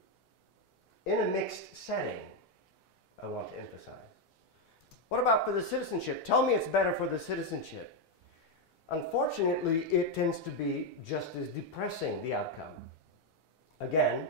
In a mixed setting, I want to emphasize. What about for the citizenship? Tell me it's better for the citizenship. Unfortunately, it tends to be just as depressing, the outcome. Again,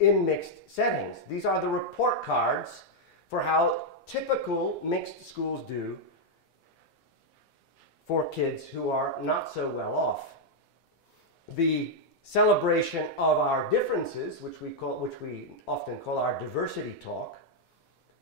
in mixed settings. These are the report cards for how typical mixed schools do for kids who are not so well off. The celebration of our differences, which we often call our diversity talk,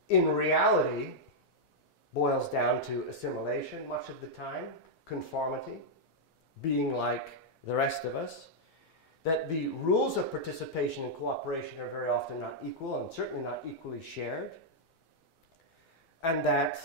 in reality boils down to assimilation much of the time, conformity, being like the rest of us, that the rules of participation and cooperation are very often not equal and certainly not equally shared, and that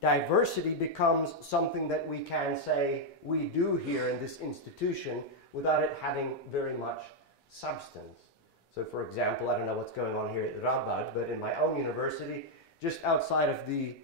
diversity becomes something that we can say we do here in this institution without it having very much substance. So for example, I don't know what's going on here at Radboud, but in my own university, just outside of the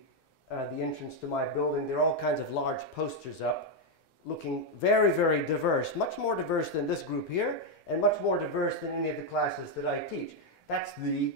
entrance to my building, there are all kinds of large posters up looking very, very diverse, much more diverse than this group here, and much more diverse than any of the classes that I teach. That's the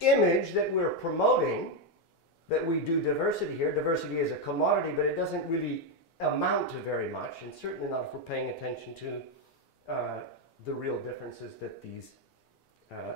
image that we're promoting, that we do diversity here. Diversity is a commodity, but it doesn't really amount to very much, and certainly not if we're paying attention to the real differences that these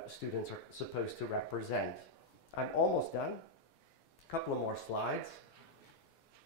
students are supposed to represent. I'm almost done. A couple of more slides.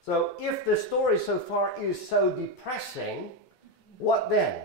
So if the story so far is so depressing, what then?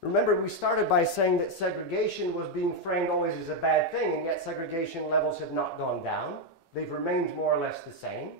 Remember, we started by saying that segregation was being framed always as a bad thing, and yet segregation levels have not gone down. They've remained more or less the same.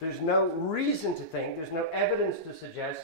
There's no reason to think, there's no evidence to suggest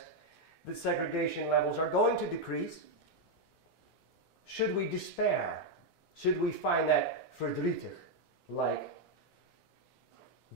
that segregation levels are going to decrease. Should we despair? Should we find that verdrietig, like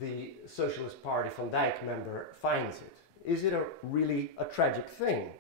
the Socialist Party Van Dijk member finds it? Is it really a tragic thing?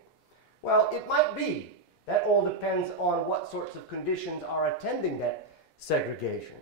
Well, it might be. That all depends on what sorts of conditions are attending that segregation.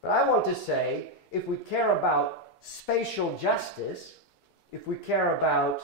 But I want to say, if we care about spatial justice, if we care about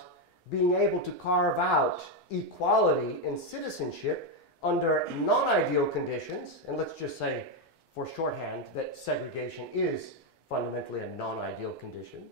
being able to carve out equality and citizenship under non-ideal conditions, and let's just say for shorthand that segregation is fundamentally a non-ideal condition,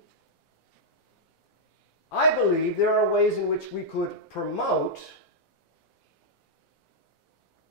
I believe there are ways in which we could promote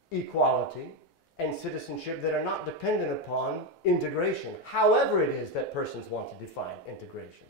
equality and citizenship that are not dependent upon integration, however it is that persons want to define integration.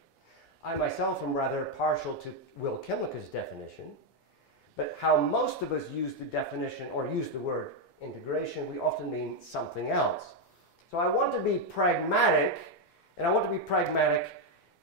I myself am rather partial to Will Kymlicka's definition, but how most of us use the definition or use the word integration, we often mean something else. So I want to be pragmatic, and I want to be pragmatic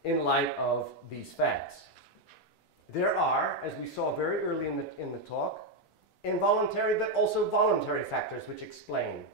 in light of these facts. There are, as we saw very early in the talk, involuntary but also voluntary factors which explain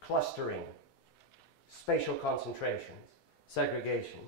clustering, spatial concentrations, segregation.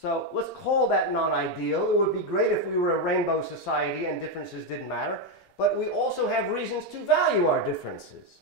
So let's call that non-ideal. It would be great if we were a rainbow society and differences didn't matter, but we also have reasons to value our differences.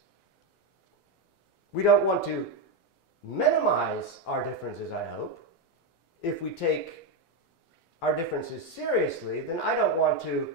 We don't want to minimize our differences, I hope. If we take our differences seriously, then I don't want to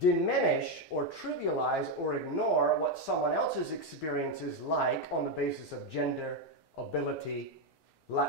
diminish or trivialize or ignore what someone else's experience is like on the basis of gender, ability,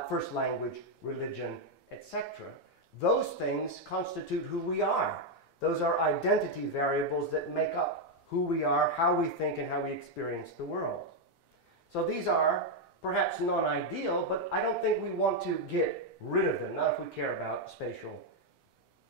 first language, religion, etc. Those things constitute who we are. Those are identity variables that make up who we are, how we think, and how we experience the world. So these are perhaps non-ideal, but I don't think we want to get rid of them, not if we care about spatial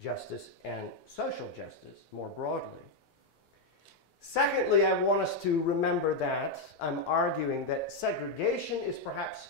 justice and social justice more broadly. Secondly, I want us to remember that I'm arguing that segregation is perhaps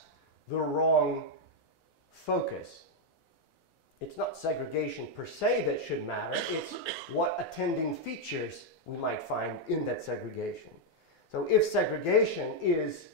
the wrong focus. It's not segregation per se that should matter, it's what attending features we might find in that segregation. So if segregation is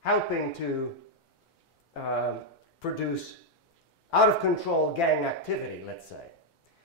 helping to produce out-of-control gang activity, let's say,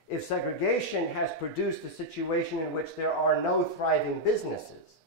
if segregation has produced a situation in which there are no thriving businesses,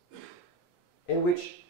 in which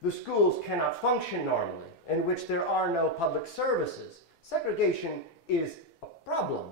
the schools cannot function normally, in which there are no public services, segregation is a problem.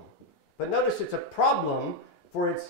But notice it's a problem for its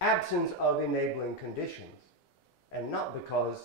absence of enabling conditions, and not because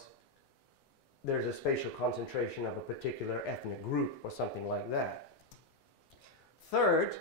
there's a spatial concentration of a particular ethnic group or something like that. Third,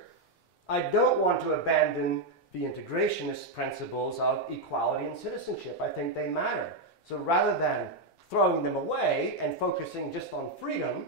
I don't want to abandon the integrationist principles of equality and citizenship. I think they matter. So rather than throwing them away and focusing just on freedom,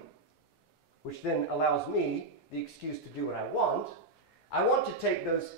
which then allows me the excuse to do what I want to take those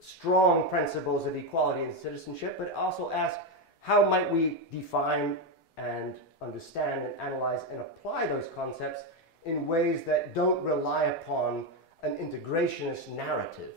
strong principles of equality and citizenship, but also ask how might we define and understand and analyze and apply those concepts in ways that don't rely upon an integrationist narrative.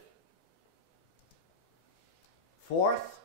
Fourth,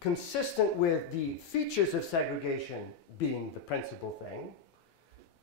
consistent with the features of segregation being the principal thing,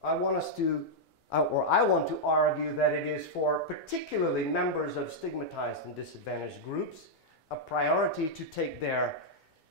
I want to argue that it is for particularly members of stigmatized and disadvantaged groups a priority to take their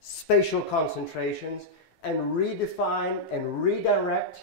spatial concentrations and redefine and redirect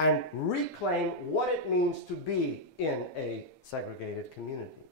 and reclaim what it means to be in a segregated community.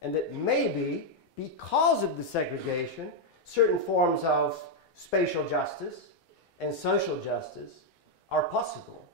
And that maybe, because of the segregation, certain forms of spatial justice and social justice are possible.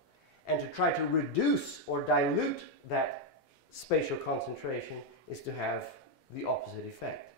And to try to reduce or dilute that spatial concentration is to have the opposite effect.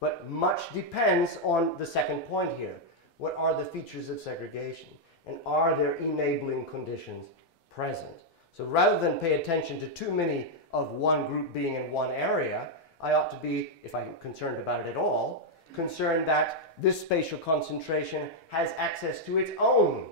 But much depends on the second point here. What are the features of segregation? And are there enabling conditions present? So rather than pay attention to too many of one group being in one area, I ought to be, if I'm concerned about it at all, concerned that this spatial concentration has access to its own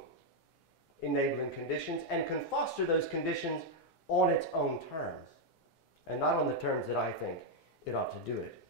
enabling conditions and can foster those conditions on its own terms, and not on the terms that I think it ought to do it.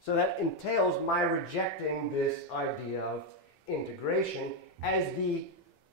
So that entails my rejecting this idea of integration as the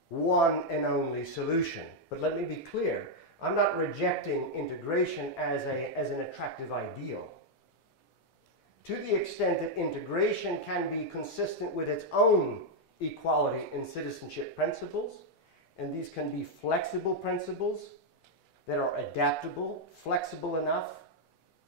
one and only solution. But let me be clear, I'm not rejecting integration as an attractive ideal. To the extent that integration can be consistent with its own equality and citizenship principles, and these can be flexible principles that are adaptable, flexible enough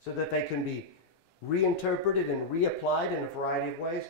so that they can be reinterpreted and reapplied in a variety of ways,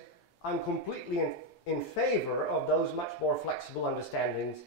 I'm completely in favor of those much more flexible understandings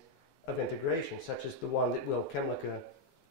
of integration, such as the one that Kymlicka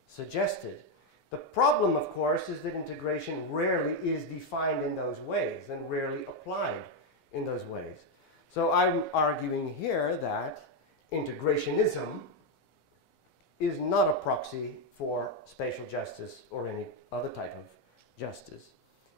suggested. The problem, of course, is that integration rarely is defined in those ways and rarely applied in those ways. So I'm arguing here that integrationism is not a proxy for spatial justice or any other type of justice.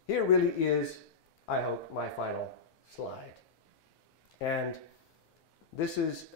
Here really is, I hope, my final slide. And this is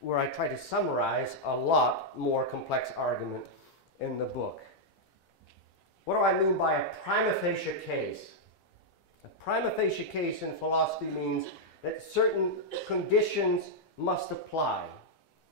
where I try to summarize a lot more complex argument in the book. What do I mean by a prima facie case? A prima facie case in philosophy means that certain conditions must apply,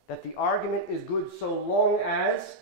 that the argument is good so long as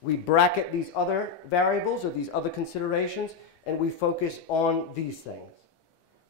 we bracket these other variables or these other considerations, and we focus on these things.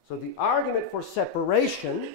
So the argument for separation,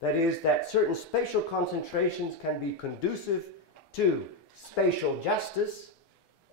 that is, that certain spatial concentrations can be conducive to spatial justice,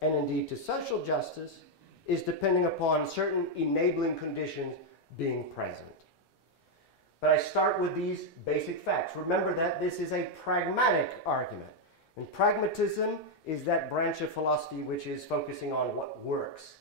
and indeed to social justice, is depending upon certain enabling conditions being present. But I start with these basic facts. Remember that this is a pragmatic argument. And pragmatism is that branch of philosophy which is focusing on what works.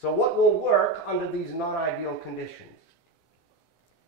So what will work under these non-ideal conditions?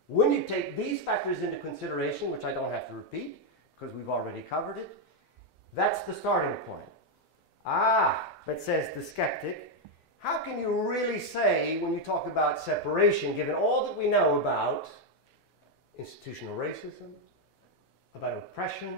When you take these factors into consideration, which I don't have to repeat because we've already covered it, that's the starting point. But says the skeptic, how can you really say when you talk about separation, given all that we know about institutional racism, about oppression,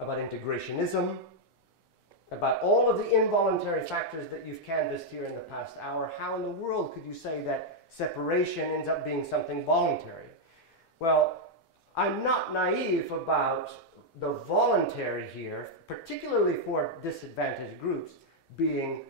about integrationism, about all of the involuntary factors that you've canvassed here in the past hour, how in the world could you say that separation ends up being something voluntary? Well, I'm not naive about the voluntary here, particularly for disadvantaged groups, being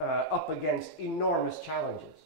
up against enormous challenges.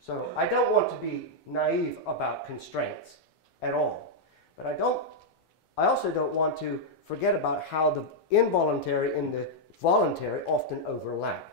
So I don't want to be naive about constraints at all. But I also don't want to forget about how the involuntary and the voluntary often overlap.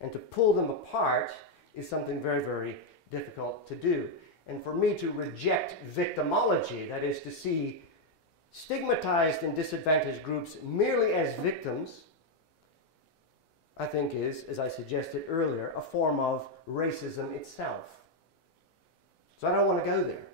And to pull them apart is something very, very difficult to do. And for me to reject victimology, that is to see stigmatized and disadvantaged groups merely as victims, I think is, as I suggested earlier, a form of racism itself. So I don't want to go there.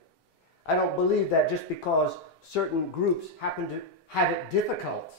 I don't believe that just because certain groups happen to have it difficult,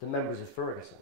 the members of Ferguson,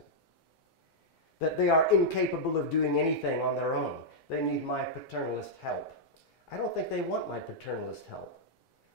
that they are incapable of doing anything on their own. They need my paternalist help. I don't think they want my paternalist help.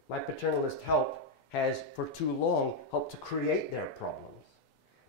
My paternalist help has for too long helped to create their problems,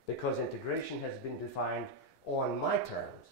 because integration has been defined on my terms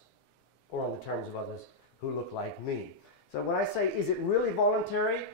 or on the terms of others who look like me. So when I say, is it really voluntary?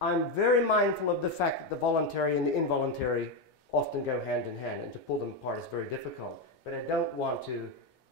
I'm very mindful of the fact that the voluntary and the involuntary often go hand in hand, and to pull them apart is very difficult. But I don't want to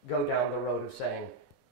go down the road of saying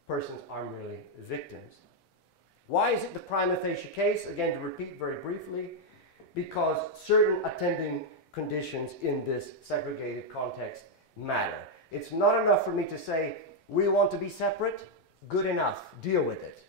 persons are merely victims. Why is it the prima facie case? Again, to repeat very briefly, because certain attending conditions in this segregated context matter. It's not enough for me to say, we want to be separate, good enough, deal with it.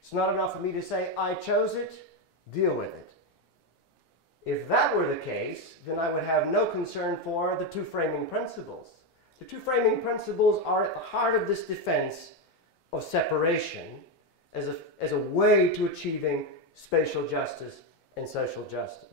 It's not enough for me to say, I chose it, deal with it. If that were the case, then I would have no concern for the two framing principles. The two framing principles are at the heart of this defense of separation as a way to achieving spatial justice and social justice.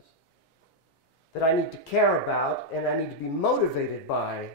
That I need to care about, and I need to be motivated by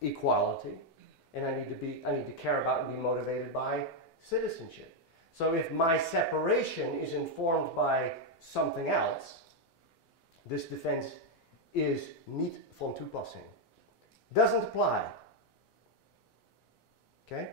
equality, and I need to care about and be motivated by citizenship. So if my separation is informed by something else, this defense is niet van toepassing. Doesn't apply. Okay?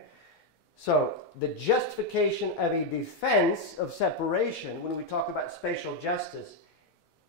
So the justification of a defense of separation, when we talk about spatial justice,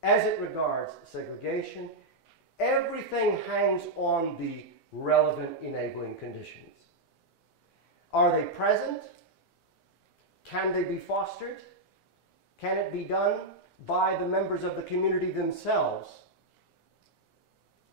as it regards segregation, everything hangs on the relevant enabling conditions. Are they present? Can they be fostered? Can it be done by the members of the community themselves?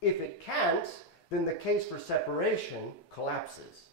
If it can't, then the case for separation collapses.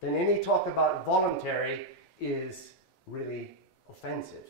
Then any talk about voluntary is really offensive,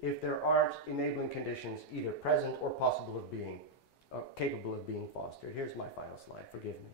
if there aren't enabling conditions either present or possible of being, or capable of being fostered. Here's my final slide, forgive me.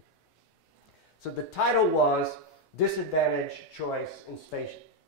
So the title was Disadvantage, Choice, and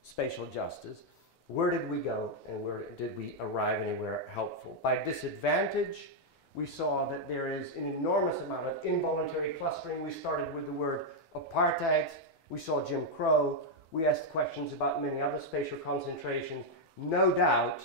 Spatial Justice. Where did we go, and where did we arrive anywhere helpful? By disadvantage, we saw that there is an enormous amount of involuntary clustering. We started with the word apartheid. We saw Jim Crow. We asked questions about many other spatial concentrations. No doubt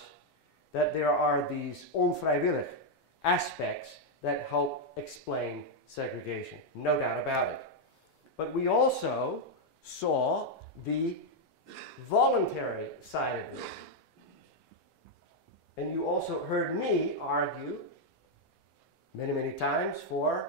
that there are these onvrijwillig aspects that help explain segregation. No doubt about it. But we also saw the voluntary side of it. And you also heard me argue many, many times for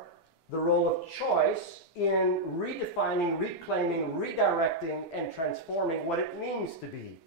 the role of choice in redefining, reclaiming, redirecting, and transforming what it means to be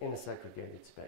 in a segregated space.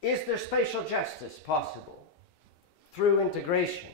Is there spatial justice possible through integration?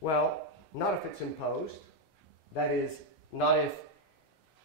Well, not if it's imposed. That is, not if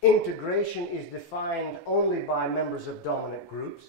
integration is defined only by members of dominant groups.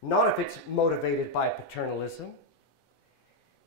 Not if it's motivated by paternalism.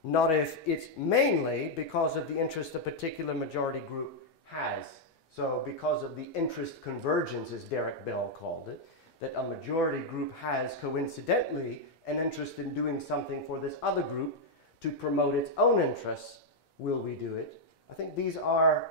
Not if it's mainly because of the interest a particular majority group has. So because of the interest convergence, as Derek Bell called it, that a majority group has coincidentally an interest in doing something for this other group to promote its own interests, will we do it? I think these are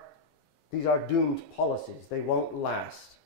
doomed policies. They won't last.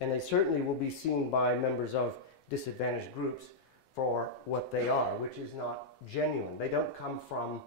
And they certainly will be seen by members of disadvantaged groups for what they are, which is not genuine. They don't come from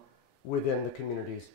within the communities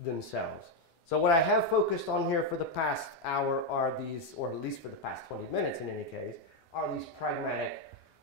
themselves. So what I have focused on here for the past hour are these, or at least for the past 20 minutes in any case, are these pragmatic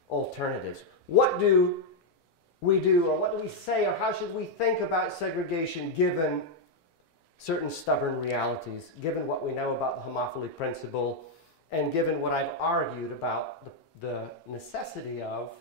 alternatives. What do we do, or what do we say, or how should we think about segregation given certain stubborn realities, given what we know about the homophily principle, and given what I've argued about the necessity of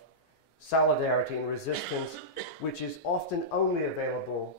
solidarity and resistance, which is often only available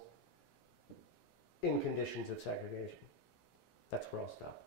in conditions of segregation. That's where I'll stop.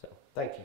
So, thank you.